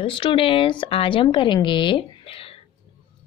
Hello students, आज हम करेंगे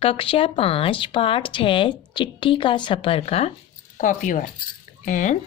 कक्षा 5 पाठ 6 चिट्ठी का सफ़र का copy work and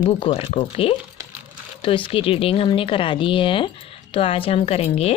book work. Okay, तो इसकी रीडिंग हमने करा दी है। तो आज हम करेंगे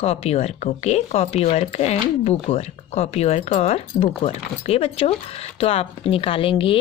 copy work. Okay, copy work and book work, copy work और बुक वर्क। ओके बच्चों, तो आप निकालेंगे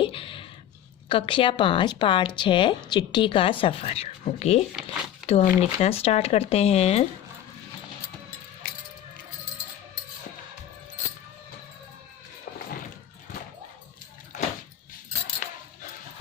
कक्षा 5 पाठ 6 चिट्ठी का सफ़र। ओके, तो हम लिखना स्टार्ट करते हैं।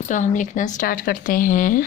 तो हम लिखना स्टार्ट करते हैं।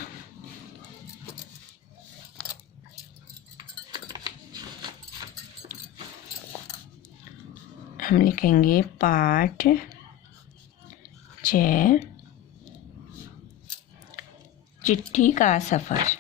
हम लिखेंगे पाठ 6 चिट्ठी का सफ़र।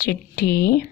चिट्ठी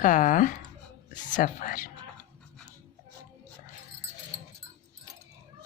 का सफ़र।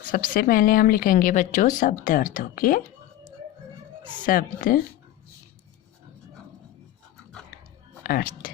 सबसे पहले हम लिखेंगे बच्चों शब्द अर्थ। ओके, शब्द अर्थ।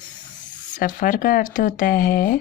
सफ़र का अर्थ होता है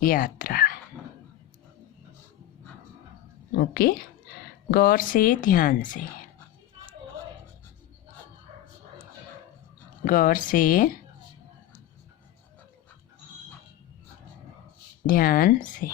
यात्रा। ओके, गौर से, ध्यान से, गौर से, ध्यान से।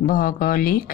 भौगोलिक,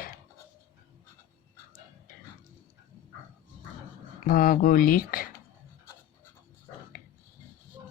भौगोलिक,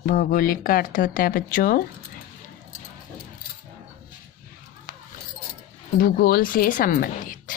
भौगोलिक का अर्थ होता है बच्चों भूगोल से संबंधित।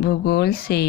भूगोल से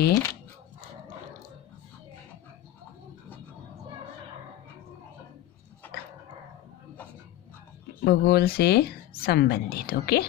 भूगोल से संबंधित। ओके,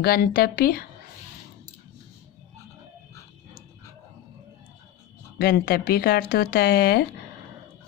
गंतव्य, गंतव्य का अर्थ होता है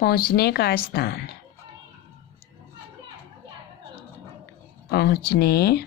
पहुंचने का स्थान, पहुंचने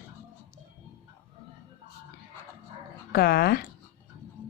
का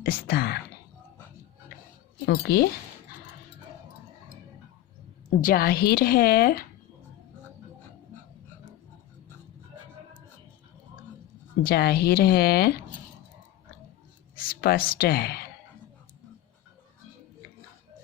स्थान। ओके, जाहिर है, जाहिर है, स्पष्ट है,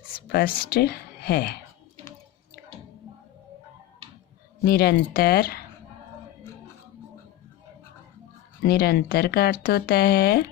स्पष्ट है। निरंतर, निरंतर का अर्थ होता है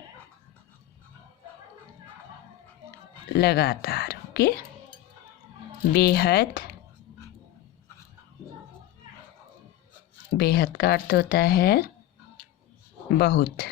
लगातार। ओके, बेहद, बेहद का अर्थ होता है बहुत।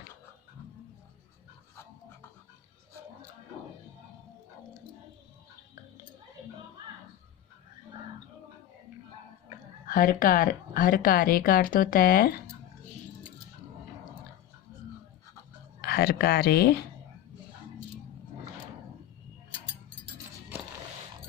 हर कार्य का अर्थ होता है हर कार्य,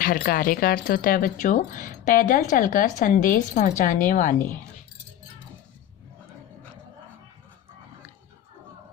हर कार्य का अर्थ होता है बच्चों पैदल चलकर संदेश पहुंचाने वाले,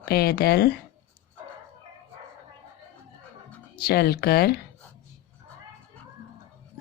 पैदल चलकर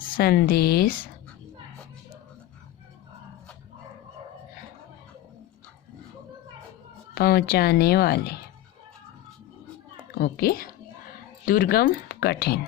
संदेश पहुंचाने वाले। ओके, दुर्गम, कठिन,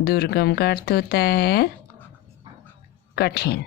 दुर्गम का अर्थ होता है कठिन,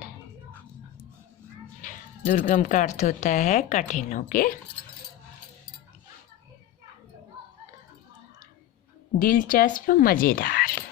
दुर्गम का अर्थ होता है कठिन। ओके, दिलचस्प, मज़ेदार,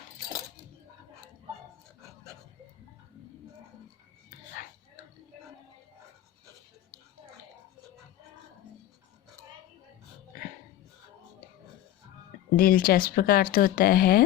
दिलचस्प का अर्थ होता है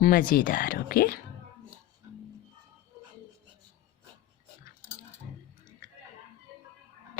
मज़ेदार। ओके,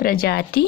प्रजाति,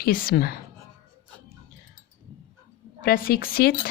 किस्म, प्रशिक्षित,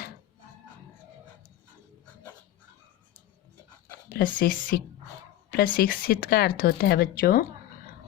प्रशिक्षित का अर्थ होता है बच्चों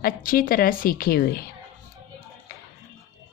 अच्छी तरह सीखे हुए,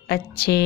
अच्छी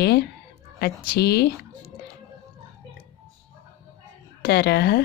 तरह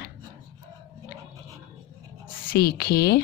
सीखे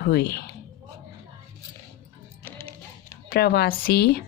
हुए। प्रवासी,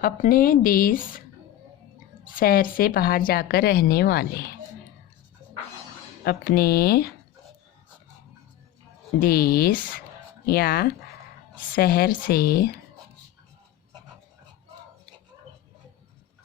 अपने देश शहर से बाहर जाकर रहने वाले, अपने देश या शहर से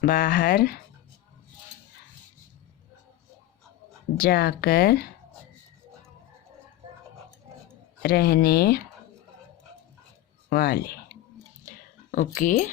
बाहर जाकर रहने वाले। ओके,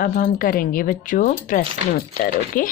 अब हम करेंगे बच्चों प्रश्न उत्तर। ओके,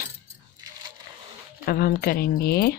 अब हम करेंगे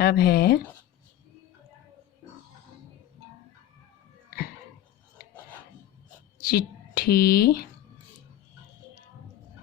अब है चिट्ठी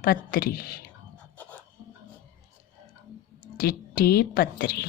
पत्री, चिट्ठी पत्री।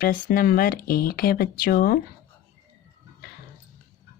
प्रश्न नंबर 1 है बच्चों,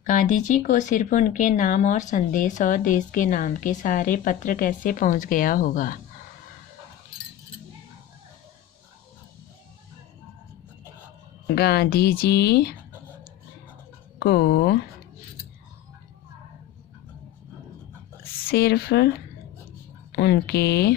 गांधी जी को सिर्फ उनके नाम और संदेश और देश के नाम के सारे पत्र कैसे पहुंच गया होगा? गांधी जी को सिर्फ उनके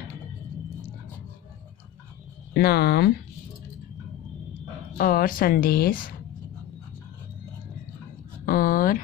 नाम और संदेश और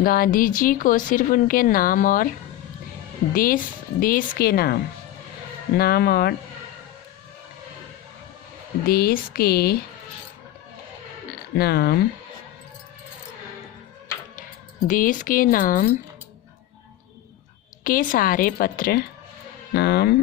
गांधी जी को सिर्फ उनके नाम और देश के नाम और देश के नाम के सारे पत्र, नाम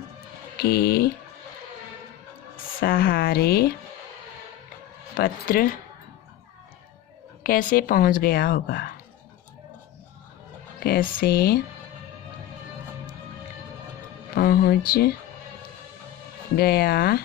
के सहारे पत्र कैसे पहुंच गया होगा? कैसे पहुंच गया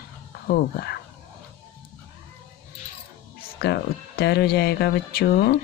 होगा? इसका उत्तर हो जाएगा बच्चों,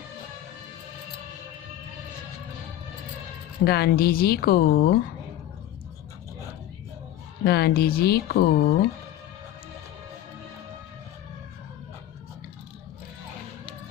गांधी जी को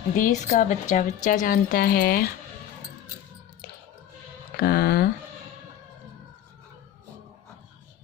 देश का बच्चा जानता है, का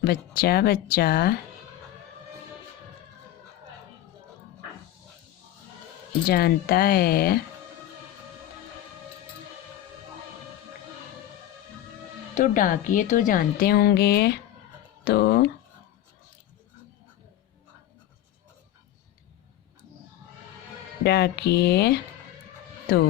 बच्चा जानता है, तो डाकिये तो जानते होंगे, तो डाकिये तो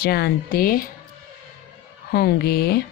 जानते होंगे,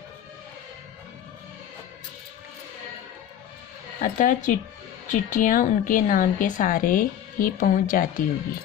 अतः चिट्ठियाँ उनके नाम के सारे ही पहुंच जाती होगी।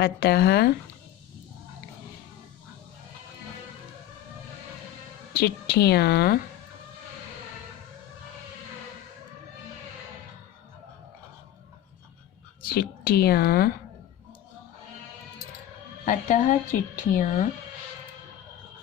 अतः चिट्ठियाँ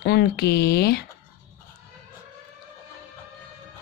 उनके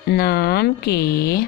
नाम के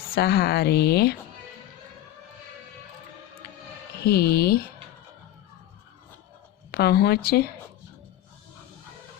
सहारे ही पहुंच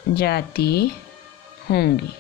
जाती होंगी।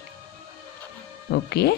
ओके,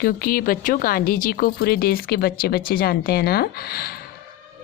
क्योंकि बच्चों गांधी जी को पूरे देश के बच्चे जानते हैं ना,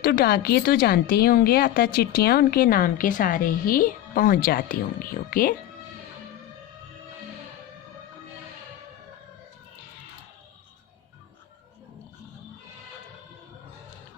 तो डाकिये तो जानते ही होंगे, अतः चिट्ठियाँ उनके नाम के सारे ही पहुंच जाती होंगी। ओके,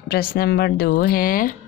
प्रश्न नंबर 2 है,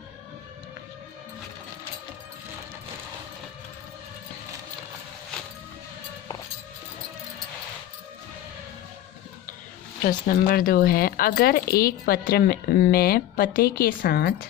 प्रश्न नंबर 2 है, अगर एक पत्र में पते के साथ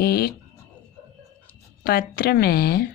एक पत्र में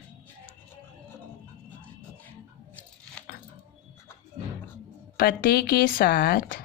पते के साथ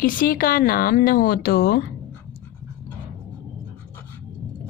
किसी का नाम न हो तो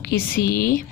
किसी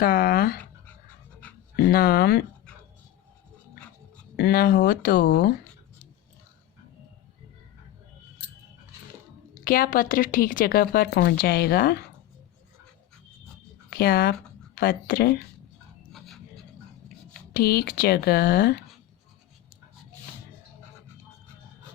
का नाम न हो तो क्या पत्र ठीक जगह पर पहुंच जाएगा? क्या पत्र ठीक जगह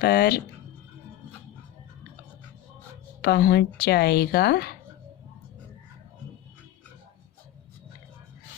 पर पहुंच जाएगा?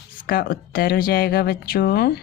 इसका उत्तर हो जाएगा बच्चों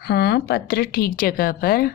हाँ, पत्र ठीक जगह पर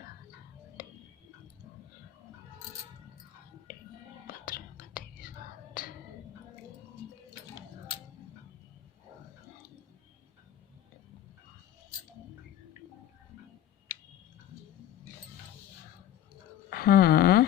हाँ,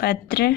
पत्र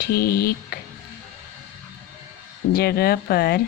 ठीक जगह पर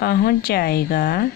पहुंच जाएगा।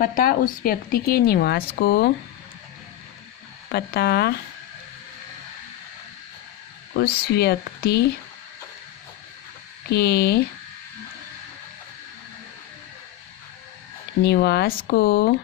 पता उस व्यक्ति के निवास को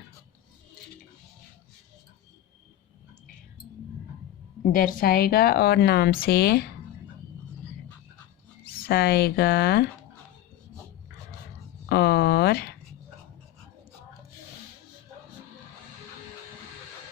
दर्शाएगा और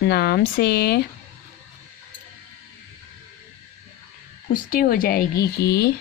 नाम से पुष्टि हो जाएगी कि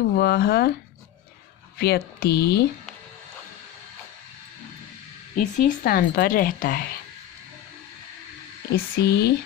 वह व्यक्ति इसी स्थान पर रहता है। इसी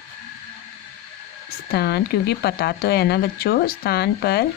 स्थान, क्योंकि पता तो है ना बच्चों, स्थान पर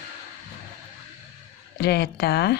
रहता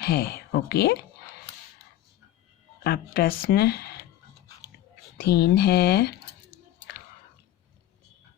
है। ओके, अब प्रश्न 3 है,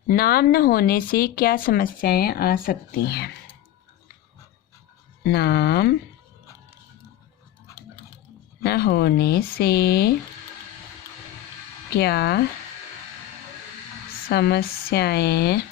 नाम न होने से क्या समस्याएं आ सकती हैं? नाम न होने से क्या समस्याएं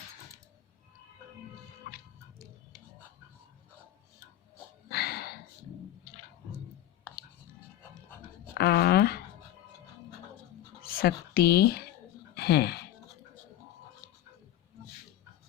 आ सकती हैं?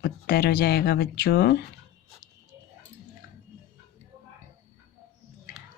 उत्तर हो जाएगा बच्चों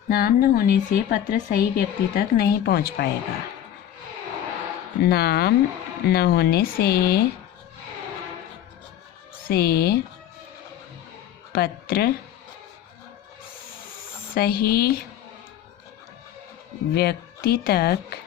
नाम न होने से पत्र सही व्यक्ति तक नहीं पहुंच पाएगा। नाम न होने से पत्र सही व्यक्ति तक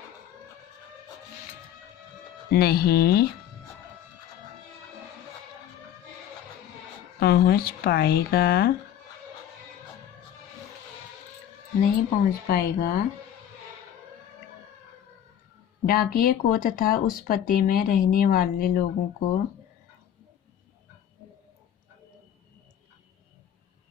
नहीं पहुंच पाएगा। डाकिये को तथा उस पते में रहने वाले लोगों को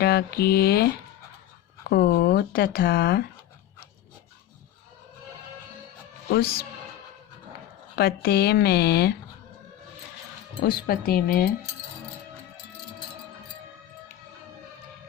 डाकिये को तथा उस पते में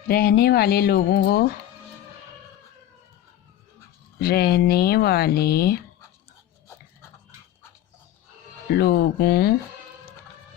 रहने वाले लोगों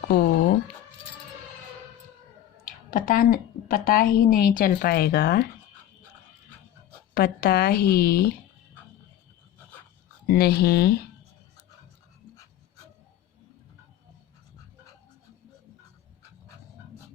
को पता ही नहीं चल पाएगा, पता ही नहीं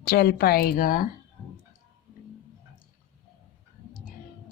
चल पाएगा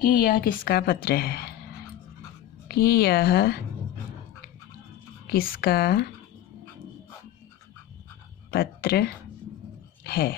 कि यह किसका पत्र है, कि यह किसका पत्र है।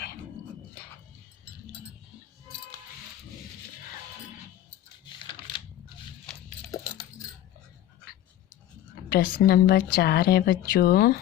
प्रश्न नंबर 4 है बच्चों,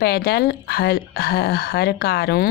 पैदल हरकारों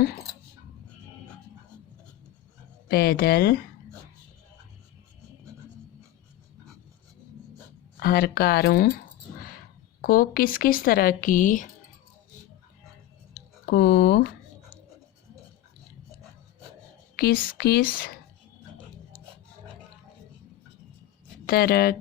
को किस तरह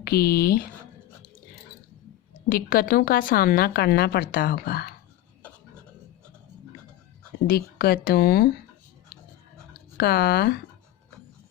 की दिक्कतों का सामना करना पड़ता होगा, दिक्कतों का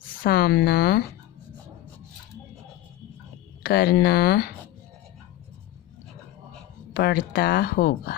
सामना करना पड़ता होगा।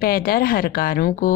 पैदल हरकारों को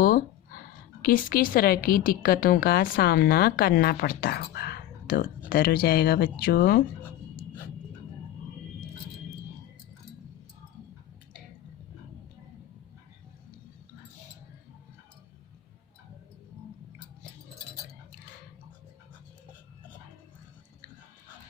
किस तरह की दिक्कतों का सामना करना पड़ता होगा। तो उत्तर हो जाएगा बच्चों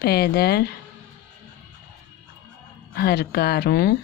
पैदल हरकारों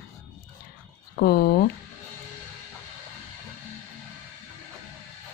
को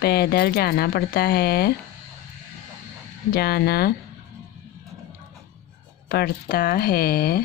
पैदल जाना पड़ता है,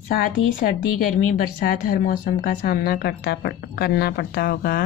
साथ ही सर्दी गर्मी बरसात हर मौसम का सामना करना पड़ता होगा,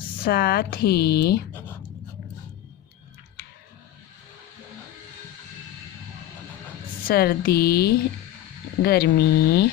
साथ ही सर्दी गर्मी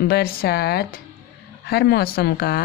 बरसात हर मौसम का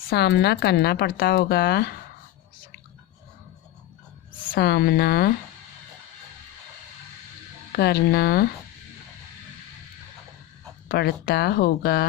सामना करना पड़ता होगा, सामना करना पड़ता होगा।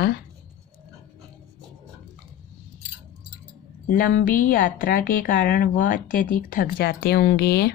लंबी यात्रा के कारण वह अत्यधिक थक जाते होंगे,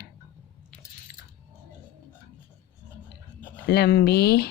लंबी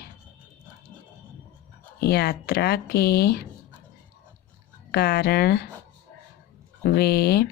यात्रा के कारण वे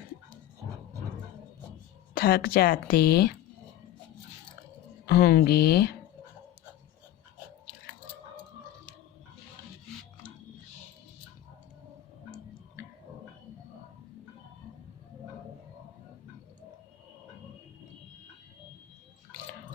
थक जाते होंगे।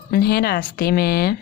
उन्हें रास्ते में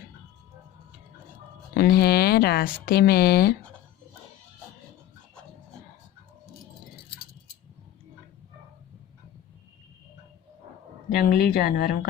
जंगली जानवरों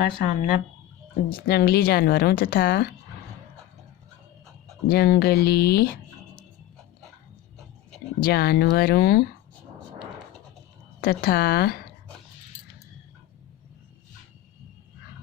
तथा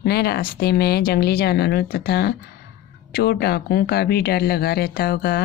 उन्हें रास्ते में जंगली जानवरों तथा चोर डाकुओं का भी डर लगा रहता होगा।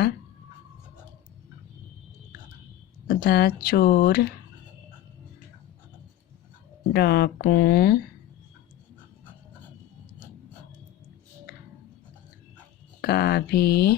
तथा चोर डाकुओं का भी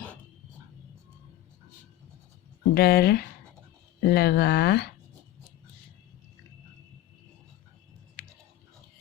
डर लगा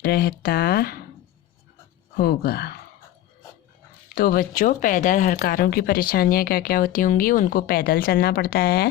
रहता होगा। तो बच्चों, पैदल हरकारों की परेशानियां क्या क्या होती होंगी? उनको पैदल चलना पड़ता है,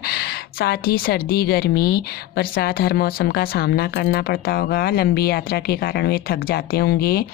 साथ ही सर्दी, गर्मी, बरसात हर मौसम का सामना करना पड़ता होगा। लंबी यात्रा के कारण वे थक जाते होंगे।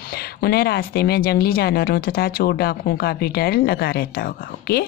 उन्हें रास्ते में जंगली जानवरों तथा चोर डाकुओं का भी डर लगा रहता होगा। ओके।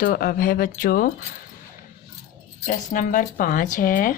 तो अब है बच्चों, प्रश्न नंबर 5 है,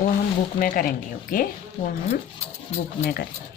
वो हम बुक में करेंगे। ओके, वो हम बुक में करेंगे।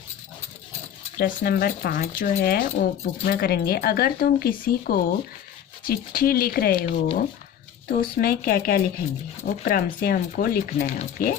प्रश्न नंबर 5 जो है वो बुक में करेंगे। अगर तुम किसी को चिट्ठी लिख रहे हो तो उसमें क्या क्या लिखेंगे? वो क्रम से हमको लिखना है। ओके,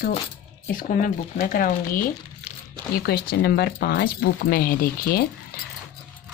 तो इसको मैं बुक में कराऊंगी। ये क्वेश्चन नंबर 5 बुक में है। देखिए,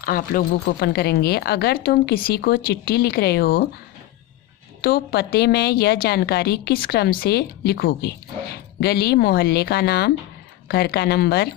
आप लोग बुक ओपन करेंगे। अगर तुम किसी को चिट्ठी लिख रहे हो तो पते में यह जानकारी किस क्रम से लिखोगे? गली मोहल्ले का नाम, घर का नंबर,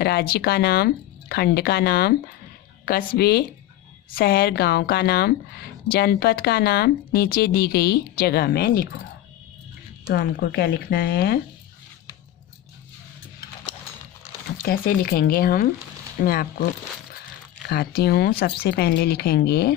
राज्य का नाम, खंड का नाम, कस्बे शहर गांव का नाम, जनपद का नाम नीचे दी गई जगह में लिखो। तो हमको क्या लिखना है, कैसे लिखेंगे हम, मैं आपको दिखाती हूँ। सबसे पहले लिखेंगे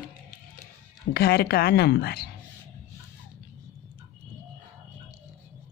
घर का नंबर,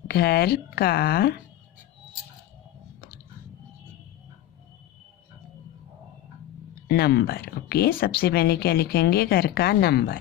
घर का नंबर। ओके, सबसे पहले क्या लिखेंगे? घर का नंबर।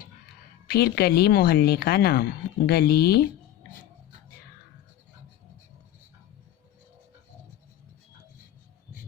फिर गली मोहल्ले का नाम, गली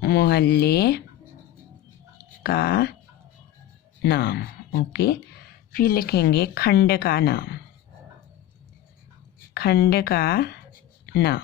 मोहल्ले का नाम। ओके, फिर लिखेंगे खंड का नाम, खंड का नाम।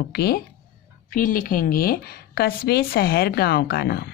ओके, फिर लिखेंगे कस्बे शहर गांव का नाम,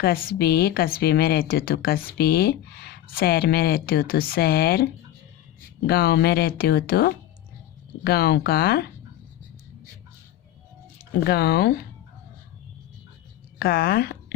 कस्बे, कस्बे में रहते हो तो कस्बे, शहर में रहते हो तो शहर, गांव में रहते हो तो गांव का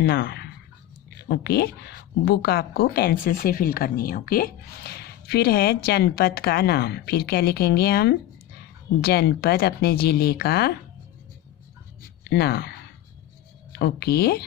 नाम। ओके, बुक आपको पेंसिल से फिल करनी है। ओके, फिर है जनपद का नाम। फिर क्या लिखेंगे हम? जनपद, अपने ज़िले का नाम। ओके,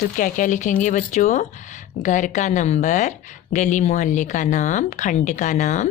तो क्या क्या लिखेंगे बच्चों? घर का नंबर, गली मोहल्ले का नाम, खंड का नाम,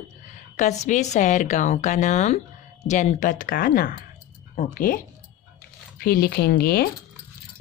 कस्बे शहर गांव का नाम, जनपद का नाम। ओके, फिर लिखेंगे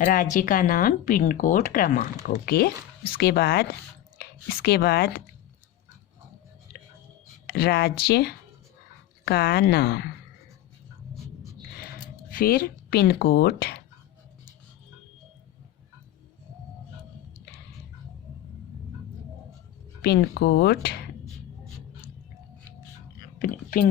राज्य का नाम, पिन कोड, क्रमांक। ओके, इसके बाद राज्य का नाम, फिर पिन कोड,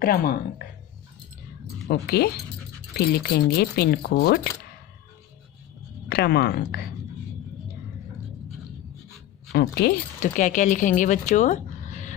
क्रमांक। ओके, फिर लिखेंगे पिन कोड क्रमांक। ओके, तो क्या क्या लिखेंगे बच्चों?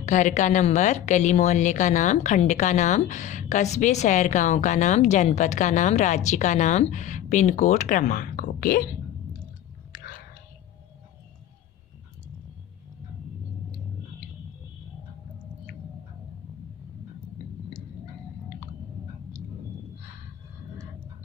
घर का नंबर, गली मोहल्ले का नाम, खंड का नाम, कस्बे शहर गांव का नाम, जनपद का नाम, राज्य का नाम, पिन कोड, क्रमांक। ओके,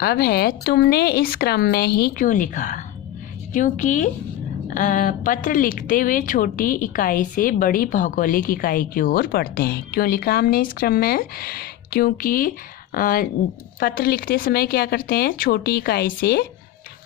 अब है तुमने इस क्रम में ही क्यों लिखा? क्योंकि पत्र लिखते हुए छोटी इकाई से बड़ी भौगोलिक इकाई की ओर बढ़ते हैं। क्यों लिखा हमने इस क्रम में? क्योंकि पत्र लिखते समय क्या करते हैं? छोटी इकाई से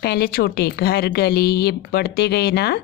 पहले छोटे घर, गली, ये बढ़ते गए ना,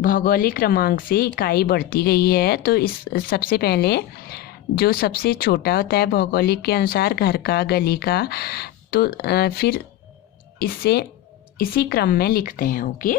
भौगोलिक क्रमांक से इकाई बढ़ती गई है। तो इस सबसे पहले जो सबसे छोटा होता है भौगोलिक के अनुसार, घर का, गली का, तो फिर इसे इसी क्रम में लिखते हैं। ओके,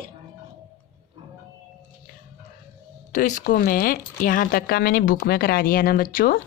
तो इसको मैं यहाँ तक का मैंने बुक में करा दिया ना बच्चों,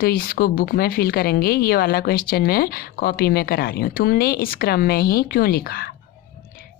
तो इसको बुक में फिल करेंगे। ये वाला क्वेश्चन मैं कॉपी में करा रही हूँ। तुमने इस क्रम में ही क्यों लिखा?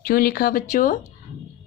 क्यों लिखा बच्चों?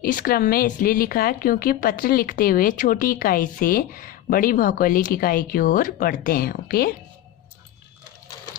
इस क्रम में इसलिए लिखा क्योंकि पत्र लिखते हुए छोटी इकाई से बड़ी भौगोलिक इकाई की ओर बढ़ते हैं। ओके,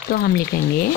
तो हम लिखेंगे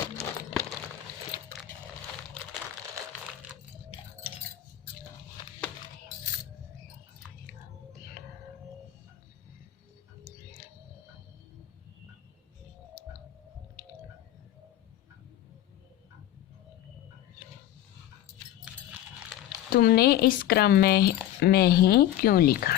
तुमने इस क्रम में ही क्यों लिखा?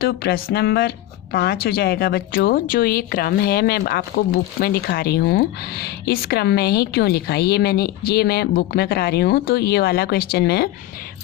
तो प्रश्न नंबर 5 हो जाएगा बच्चों। जो ये क्रम है मैं आपको बुक में दिखा रही हूँ, इस क्रम में ही क्यों लिखा, ये मैं बुक में करा रही हूँ, तो ये वाला क्वेश्चन मैं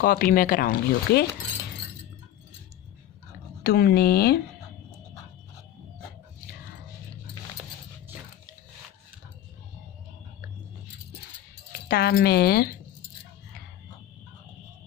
कॉपी में कराऊंगी। ओके, तुमने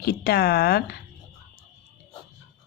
किताब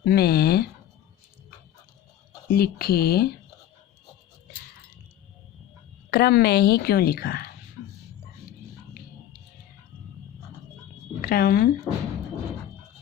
में लिखे क्रम में ही क्यों लिखा? क्रम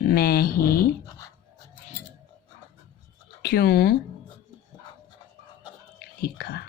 में ही क्यों लिखा?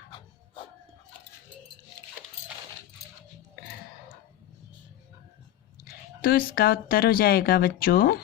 तो इसका उत्तर हो जाएगा बच्चों,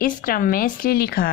इस क्रम में इसलिए लिखा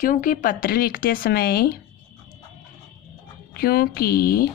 क्योंकि पत्र लिखते समय क्योंकि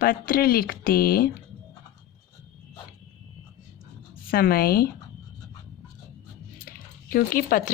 पत्र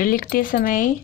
लिखते समय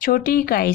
छोटी इकाई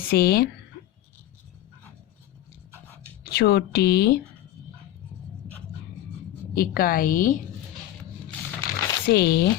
से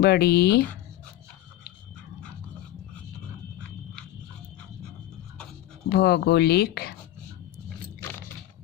बड़ी भौगोलिक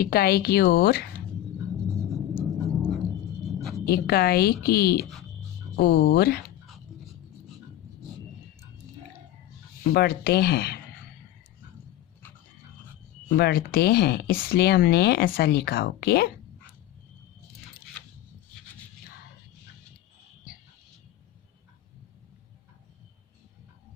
इकाई की ओर बढ़ते हैं, इसलिए हमने ऐसा लिखा। ओके,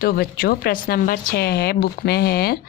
तो बच्चों प्रश्न नंबर 6 है, बुक में है।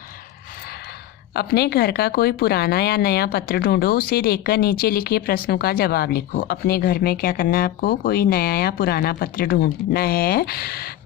अपने घर का कोई पुराना या नया पत्र ढूंढो, उसे देखकर नीचे लिखे प्रश्नों का जवाब लिखो। अपने घर में क्या करना है आपको? कोई नया या पुराना पत्र ढूंढना है।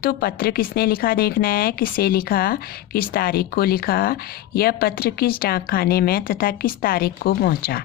तो पत्र किसने लिखा देखना है, किसे लिखा, किस तारीख को लिखा, यह पत्र किस डाकखाने में तथा किस तारीख को पहुंचा,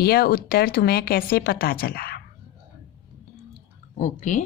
यह उत्तर तुम्हें कैसे पता चला। ओके,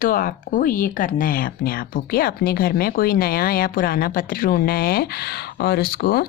तो आपको ये करना है अपने आप। ओके, अपने घर में कोई नया या पुराना पत्र ढूंढना है और उसको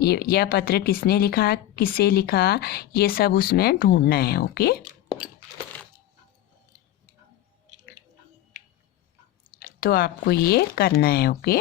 यह पत्र किसने लिखा, किसे लिखा, ये सब उसमें ढूंढना है। ओके, तो आपको ये करना है। ओके,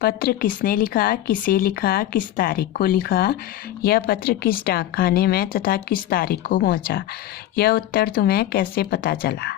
पत्र किसने लिखा, किसे लिखा, किस तारीख को लिखा, यह पत्र किस डाकखाने में तथा किस तारीख को पहुंचा, यह उत्तर तुम्हें कैसे पता चला,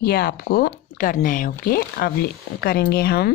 यह आपको करना है। ओके, अब करेंगे हम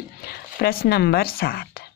प्रश्न नंबर 7।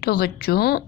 तो बच्चों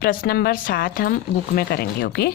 प्रश्न नंबर 7 हम बुक में करेंगे। ओके,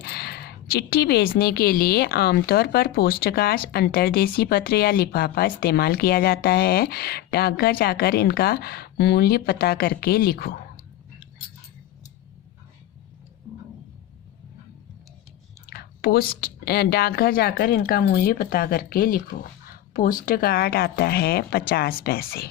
चिट्ठी भेजने के लिए आमतौर पर पोस्टकार्ड, अंतर्देशीय पत्र या लिफाफा इस्तेमाल किया जाता है। डाकघर जाकर इनका मूल्य पता करके लिखो। डाकघर जाकर इनका मूल्य पता करके लिखो। पोस्ट कार्ड आता है 50 पैसे।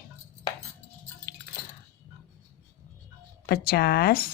50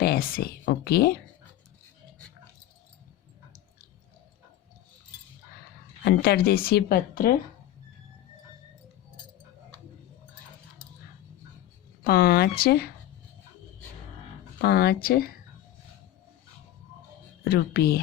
पैसे, ओके। अंतर्देशीय पत्र 5 रुपये।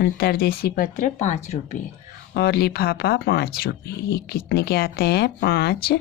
अंतर्देशीय पत्र 5 रुपये और लिफाफा 5 रुपये। ये कितने के आते हैं? 5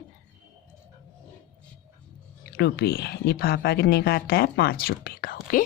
रुपये। लिफाफा कितने का आता है? 5 रुपये का, ओके।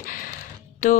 तो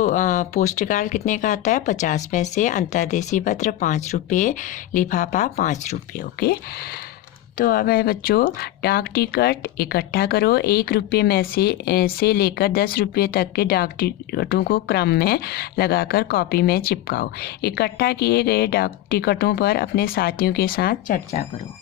पोस्ट कार्ड कितने का आता है? 50 पैसे। अंतर्देशीय पत्र 5 रुपये। लिफाफा 5 रुपये, ओके। तो अब है बच्चों, डाक टिकट इकट्ठा करो। 1 रुपये में से लेकर 10 रुपये तक के डाक टिकटों को क्रम में लगाकर कॉपी में चिपकाओ। इकट्ठा किए गए डाक टिकटों पर अपने साथियों के साथ चर्चा करो,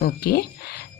ओके।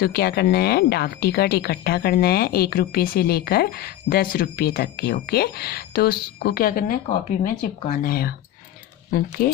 तो क्या करना है? डाक टिकट इकट्ठा करना है 1 रुपये से लेकर 10 रुपये तक के, ओके। तो उसको क्या करना है? कॉपी में चिपकाना है, ओके।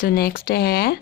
तो नेक्स्ट है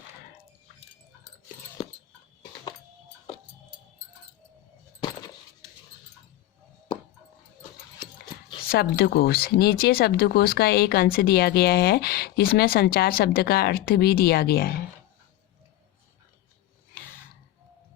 शब्दकोश। नीचे शब्दकोश का एक अंश दिया गया है जिसमें संचार शब्द का अर्थ भी दिया गया है।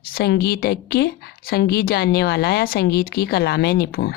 संगीतज्ञ, संगीत जानने वाला या संगीत की कला में निपुण।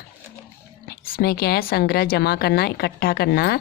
इसमें क्या है? संग्रह, जमा करना, इकट्ठा करना,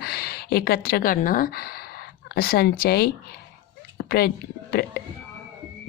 एकत्र करना, संचय।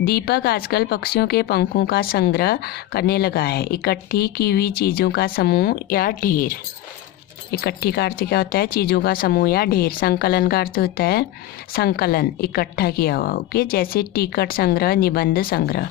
दीपक आजकल पक्षियों के पंखों का संग्रह करने लगा है। इकट्ठी की हुई चीज़ों का समूह या ढेर। इकट्ठी का अर्थ क्या होता है? चीज़ों का समूह या ढेर। संकलन का अर्थ होता है संकलन, इकट्ठा किया हुआ, ओके। जैसे टिकट संग्रह, निबंध संग्रह।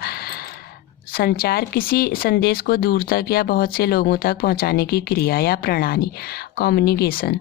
संचार, किसी संदेश को दूर तक या बहुत से लोगों तक पहुंचाने की क्रिया या प्रणाली, कम्युनिकेशन।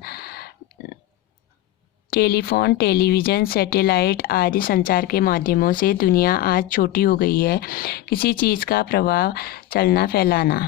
टेलीफोन, टेलीविज़न, सैटेलाइट आदि संचार के माध्यमों से दुनिया आज छोटी हो गई है। किसी चीज़ का प्रभाव, चलना, फैलाना।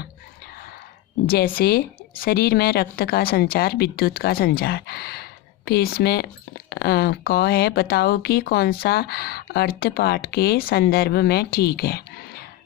जैसे शरीर में रक्त का संचार, विद्युत का संचार। फिर इसमें क है, बताओ कि कौन सा अर्थ पाठ के संदर्भ में ठीक है।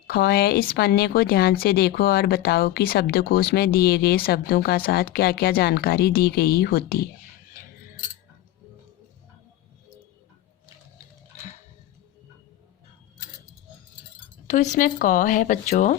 ख है, इस पन्ने को ध्यान से देखो और बताओ कि शब्दकोश में दिए गए शब्दों का साथ क्या क्या जानकारी दी गई होती है। तो इसमें क है बच्चों,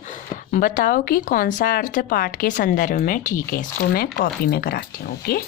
बताओ कि कौन सा अर्थ पाठ के संदर्भ में ठीक है। इसको मैं कॉपी में कराती हूँ, ओके।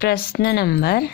प्रश्न नंबर,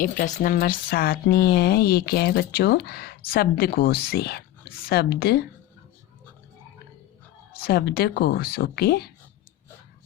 ये प्रश्न नंबर 7 नहीं है। ये क्या है बच्चों? शब्दकोश से। शब्दकोश, ओके।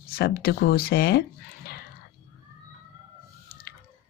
शब्दकोश है।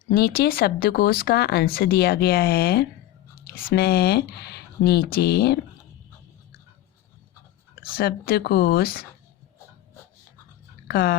नीचे शब्दकोश का अंश दिया गया है। इसमें है नीचे शब्दकोश का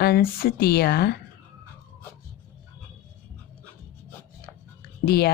अंश दिया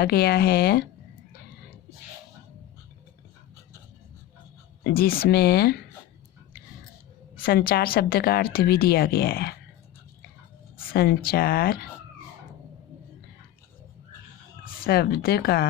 गया है जिसमें संचार शब्द का अर्थ भी दिया गया है। संचार शब्द का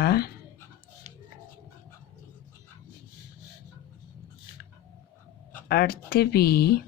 अर्थ भी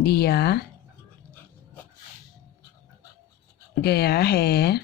दिया गया है।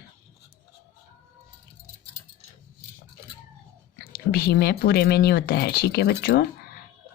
भी में पूरे में नहीं होता है, ठीक है बच्चों।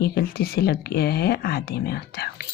ये गलती से लग गया है, आधे में होता है, ओके।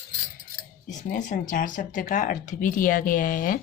इसमें संचार शब्द का अर्थ भी दिया गया है।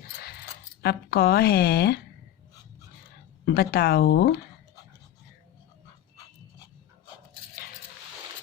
अब क है, बताओ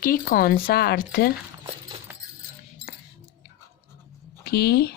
कि कौन सा अर्थ कि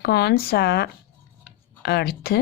कौन सा अर्थ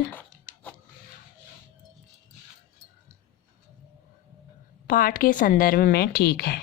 पाठ के संदर्भ में ठीक है।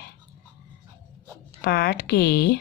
पाठ के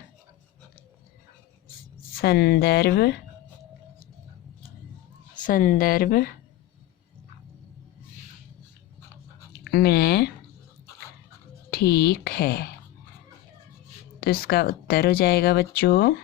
संदर्भ में ठीक है। तो इसका उत्तर हो जाएगा बच्चों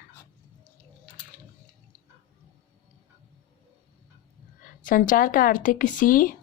संचार का अर्थ किसी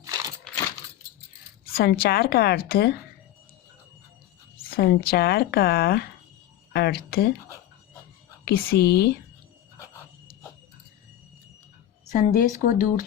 संदेश को दूर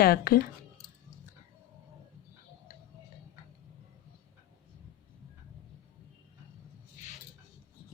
तक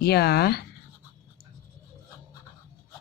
या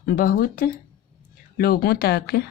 बहुत लोगों तक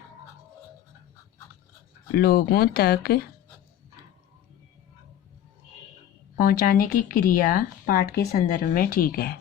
पहुंचाने की क्रिया पाठ के संदर्भ में ठीक है।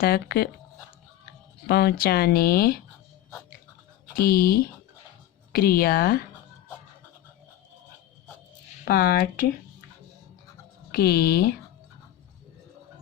तक पहुंचाने की क्रिया पाठ के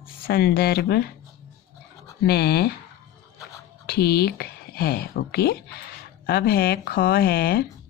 संदर्भ में ठीक है। ओके, अब है ख है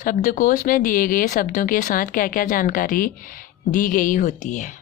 शब्दकोश में दिए गए शब्दों के साथ क्या क्या जानकारी दी गई होती है।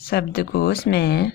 शब्दकोश में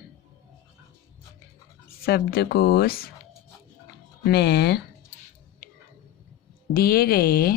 दिए गए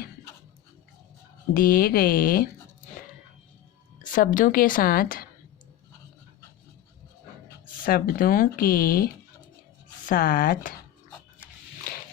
शब्दों के साथ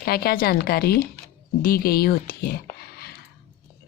क्या क्या जानकारी दी गई होती है।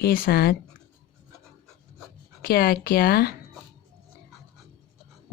के साथ क्या क्या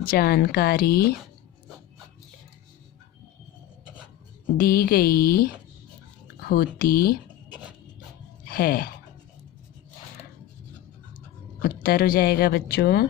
जानकारी दी गई होती है। उत्तर हो जाएगा बच्चों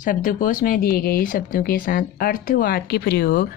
शब्दकोश में दिए गए शब्दों के साथ अर्थ वाक्य प्रयोग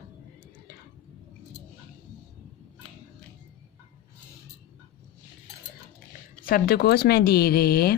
शब्दकोश में दिए गए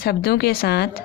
शब्दों के साथ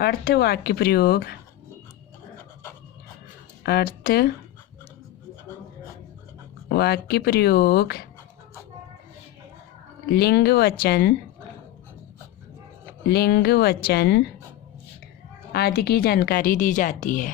अर्थ वाक्य प्रयोग लिंग वचन आदि की जानकारी दी जाती है।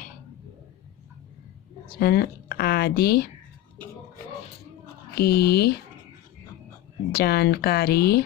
आदि की जानकारी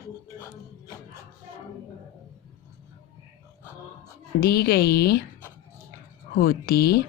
दी गई होती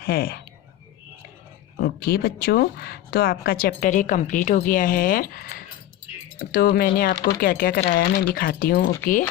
है। ओके बच्चों, तो आपका चैप्टर 1 कंप्लीट हो गया है। तो मैंने आपको क्या क्या कराया मैं दिखाती हूँ। ओके,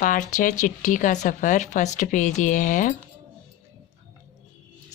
पार्ट 6 चिट्ठी का सफ़र। फर्स्ट पेज ये है,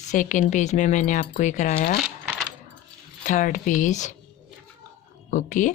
सेकंड पेज में मैंने आपको ये कराया, third page, okay,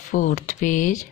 fourth page,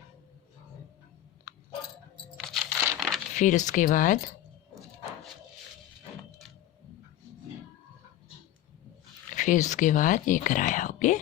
फिर उसके बाद ये कराया। ओके,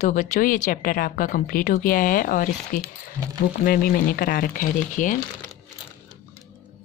तो बच्चों ये चैप्टर आपका कंप्लीट हो गया है और इसके बुक में भी मैंने करा रखा है, देखिए।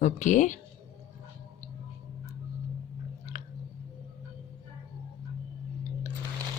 ओके,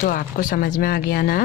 तो आपको समझ में आ गया ना।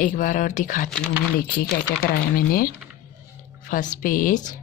एक बार और दिखाती हूँ मैं, देखिए क्या क्या कराया मैंने। First page,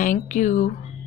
thank you.